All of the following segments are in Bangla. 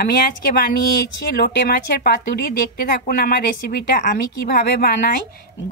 আমি আজকে বানিয়েছি লোটে মাছের পাতুরি। দেখতে থাকুন আমার রেসিপিটা আমি কিভাবে বানাই।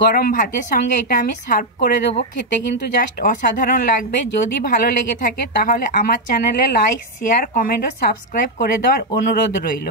গরম ভাতের সঙ্গে এটা আমি সার্ভ করে দেবো। খেতে কিন্তু জাস্ট অসাধারণ লাগবে। যদি ভালো লেগে থাকে তাহলে আমার চ্যানেলে লাইক, শেয়ার, কমেন্ট ও সাবস্ক্রাইব করে দেওয়ার অনুরোধ রইল।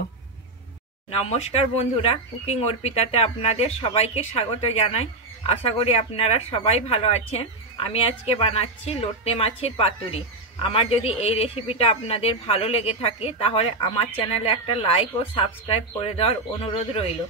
নমস্কার বন্ধুরা, কুকিং অর্পিতাতে আপনাদের সবাইকে স্বাগত জানাই। আশা করি আপনারা সবাই ভালো আছেন। আমি আজকে বানাচ্ছি লোটে মাছের পাতুরি। আমার যদি এই রেসিপিটা আপনাদের ভালো লেগে থাকে তাহলে আমার চ্যানেলে একটা লাইক ও সাবস্ক্রাইব করে দেওয়ার অনুরোধ রইল।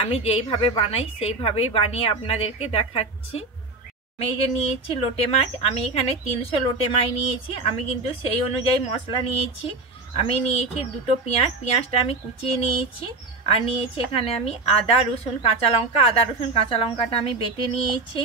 আমি যেইভাবে বানাই সেইভাবেই বানিয়ে আপনাদেরকে দেখাচ্ছি। আমি এই যে নিয়েছি লোটে মাছ, আমি এখানে 300 লোটে মাছ নিয়েছি। আমি কিন্তু সেই অনুযায়ী মশলা নিয়েছি। আমি নিয়েছি দুটো পেঁয়াজ, পেঁয়াজটা আমি কুচিয়ে নিয়েছি। আর নিয়েছি এখানে আমি আদা রসুন কাঁচা লঙ্কা, আদা রসুন কাঁচা লঙ্কাটা আমি বেটে নিয়েছি।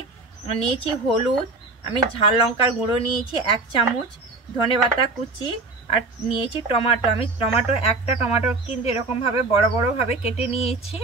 নিয়েছি হলুদ, আমি ঝাল লঙ্কার গুঁড়ো নিয়েছি 1 চামচ, ধনেপাতা কুচি, আর নিয়েছি টমেটো। আমি একটা টমেটো কিন্তু এরকমভাবে বড় বড়ভাবে কেটে নিয়েছি।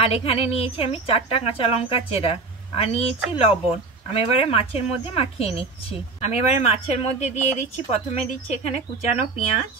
আর এখানে নিয়েছি আমি 4টা কাঁচা লঙ্কা চেরা, আর নিয়েছি লবণ। আমি এবারে মাছের মধ্যে মাখিয়ে নিচ্ছি। আমি এবারে মাছের মধ্যে দিয়ে দিচ্ছি, প্রথমে দিচ্ছি এখানে কুচানো পেঁয়াজ।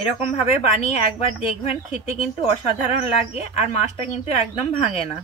এরকমভাবে বানিয়ে একবার দেখবেন, খেতে কিন্তু অসাধারণ লাগে আর মাছটা কিন্তু একদম ভাঙে না।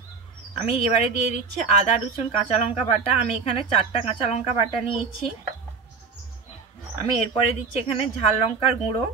আমি এবারে দিয়ে দিচ্ছি আদা রসুন কাঁচা লঙ্কা বাটা। আমি এখানে 4টা কাঁচা লঙ্কা বাটা নিয়েছি। আমি এরপরে দিচ্ছি এখানে ঝাল লঙ্কার গুঁড়ো।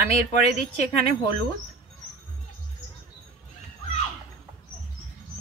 আমি এরপরে দিচ্ছি এখানে হলুদ।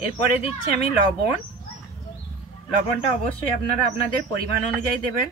এরপরে দিচ্ছি আমি লবণ। লবণটা অবশ্যই আপনারা আপনাদের পরিমাণ অনুযায়ী দেবেন।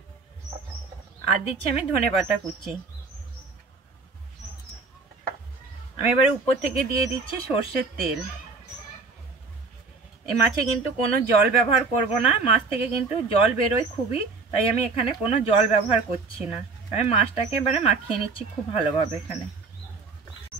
আর দিচ্ছি আমি ধনেপাতা কুচি। আমি এবারে উপর থেকে দিয়ে দিচ্ছি সর্ষের তেল। এই মাছে কিন্তু কোনো জল ব্যবহার করব না, মাছ থেকে কিন্তু জল বেরোয় খুবই, তাই আমি এখানে কোনো জল ব্যবহার করছি না। আমি মাছটাকে এবারে মাখিয়ে নিচ্ছি খুব ভালোভাবে এখানে।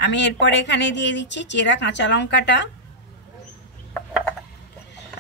আমি এরপরে এখানে দিয়ে দিচ্ছি চেরা কাঁচা লঙ্কাটা,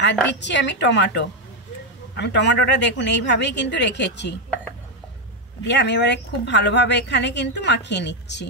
আর দিচ্ছি আমি টমেটো। আমি টমেটোটা দেখুন এইভাবেই কিন্তু রেখেছি, দিয়ে আমি এবারে খুব ভালোভাবে এখানে কিন্তু মাখিয়ে নিচ্ছি।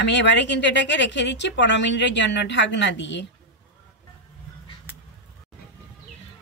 আমি এবারে কিন্তু এটাকে রেখে দিচ্ছি 15 মিনিটের জন্য ঢাকনা দিয়ে।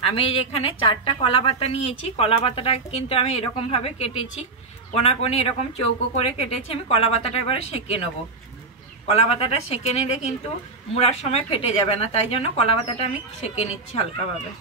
আমি এখানে 4টা কলা পাতা নিয়েছি। কলা পাতাটা কিন্তু আমি এরকমভাবে কেটেছি, কোনাকোনি এরকম চৌকো করে কেটেছি। আমি কলা পাতাটা এবারে সেঁকে নেবো। কলা পাতাটা সেঁকে নিলে কিন্তু মুড়ার সময় ফেটে যাবে না, তাই জন্য কলা পাতাটা আমি সেঁকে নিচ্ছি হালকাভাবে।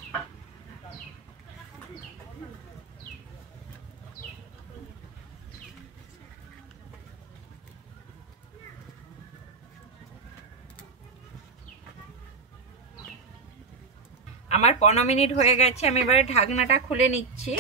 আমার 15 মিনিট হয়ে গেছে। আমি এবারে ঢাকনাটা খুলে নিচ্ছি,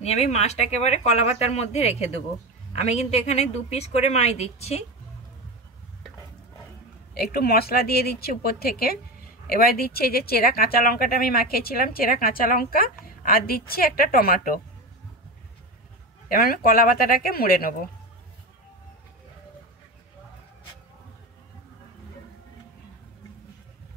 নিয়ে আমি মাছটাকে এবারে কলা পাতার মধ্যে রেখে দেবো। আমি কিন্তু এখানে 2 পিস করে মাছ দিচ্ছি। একটু মশলা দিয়ে দিচ্ছি উপর থেকে। এবার দিচ্ছি এই যে চেরা কাঁচা লঙ্কাটা আমি মাখিয়েছিলাম, চেরা কাঁচা লঙ্কা, আর দিচ্ছি একটা টমেটো। এবার আমি কলা পাতাটাকে মুড়ে নেব।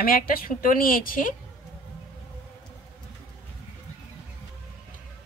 আমি একটা সুতো নিয়েছি,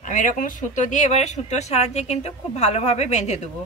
আমি এরকম সুতো দিয়ে এবারে সুতোর সাহায্যে কিন্তু খুব ভালোভাবে বেঁধে দেবো।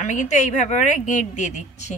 আমি কিন্তু এইভাবে গিঁট দিয়ে দিচ্ছি।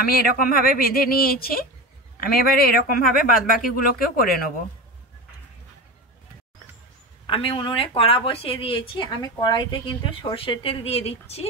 আমি এরকমভাবে বেঁধে নিয়েছি। আমি এবারে এরকমভাবে বাদবাকিগুলোকেও করে নেব। আমি উনুনে কড়া বসিয়ে দিয়েছি। আমি কড়াইতে কিন্তু সর্ষের তেল দিয়ে দিচ্ছি।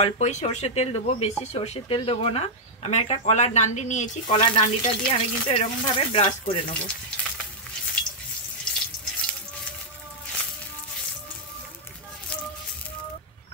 অল্পই সর্ষের তেল দেবো, বেশি সর্ষের তেল দেবো না। আমি একটা কলার ডান্ডি নিয়েছি, কলার ডান্ডিটা দিয়ে আমি কিন্তু এরকমভাবে ব্রাশ করে নেব।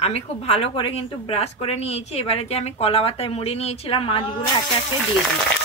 আমি খুব ভালো করে কিন্তু ব্রাশ করে নিয়েছি। এবারে যে আমি কলা পাতায় মুড়ে নিয়েছিলাম মাছগুলো একে একে দিয়ে দিচ্ছি।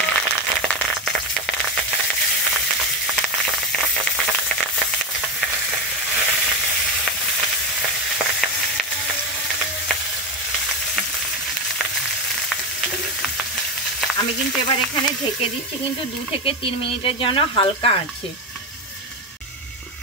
আমি কিন্তু এবার এখানে ঢেকে দিচ্ছি কিন্তু 2 থেকে 3 মিনিটের জন্য হালকা আছে।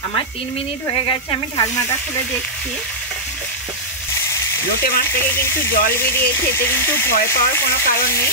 আমার 3 মিনিট হয়ে গেছে, আমি ঢাকনাটা খুলে দেখছি। লোটে মাছ থেকে কিন্তু জল বেরিয়েছে, এতে কিন্তু ভয় পাওয়ার কোনো কারণ নেই।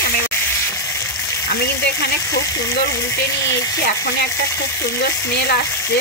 আমি কিন্তু এখানে খুব সুন্দর উল্টে নিয়েছি, এখনই একটা খুব সুন্দর স্মেল আসছে।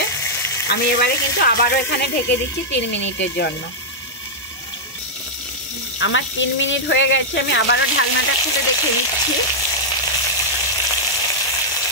আমি এবারে কিন্তু আবারও এখানে ঢেকে দিচ্ছি 3 মিনিটের জন্য। আমার 3 মিনিট হয়ে গেছে, আমি আবারও ঢাকনাটা খুলে দেখে নিচ্ছি।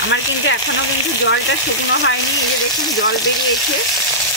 আমার কিন্তু এখনো কিন্তু জলটা শুকনো হয়নি, এই যে দেখুন জল বেরিয়েছে।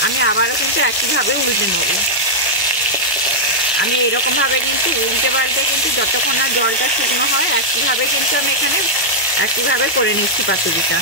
আমি আবারও কিন্তু একইভাবে উল্টে নেব। আমি এরকমভাবে কিন্তু উল্টে পাল্টে কিন্তু যতক্ষণ না জলটা শুকনো হয় একইভাবে কিন্তু আমি এখানে একইভাবে করে নিচ্ছি পাতুরিটা।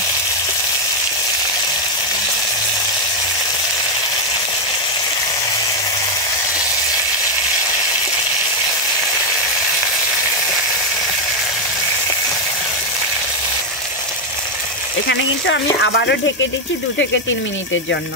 এখানে কিন্তু আমি আবারও ঢেকে দিচ্ছি 2 থেকে 3 মিনিটের জন্য।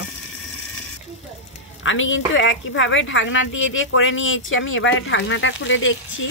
আমি কিন্তু একইভাবে ঢাকনা দিয়ে দিয়ে করে নিয়েছি। আমি এবারে ঢাকনাটা খুলে দেখছি।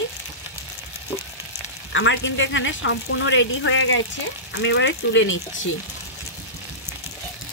আমার কিন্তু এখানে সম্পূর্ণ রেডি হয়ে গেছে। আমি এবারে তুলে নিচ্ছি।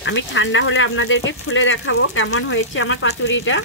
আমি ঠান্ডা হলে আপনাদেরকে খুলে দেখাবো কেমন হয়েছে আমার পাতুরিটা।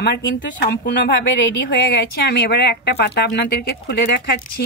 আমার কিন্তু সম্পূর্ণভাবে রেডি হয়ে গেছে। আমি এবারে একটা পাতা আপনাদেরকে খুলে দেখাচ্ছি।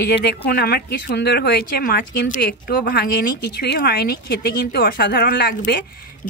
এই যে দেখুন আমার কি সুন্দর হয়েছে। মাছ কিন্তু একটুও ভাঙেনি, কিছুই হয়নি। খেতে কিন্তু অসাধারণ লাগবে।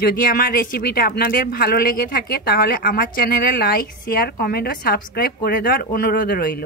যদি আমার রেসিপিটা আপনাদের ভালো লেগে থাকে তাহলে আমার চ্যানেলে লাইক, শেয়ার, কমেন্ট ও সাবস্ক্রাইব করে দেওয়ার অনুরোধ রইল।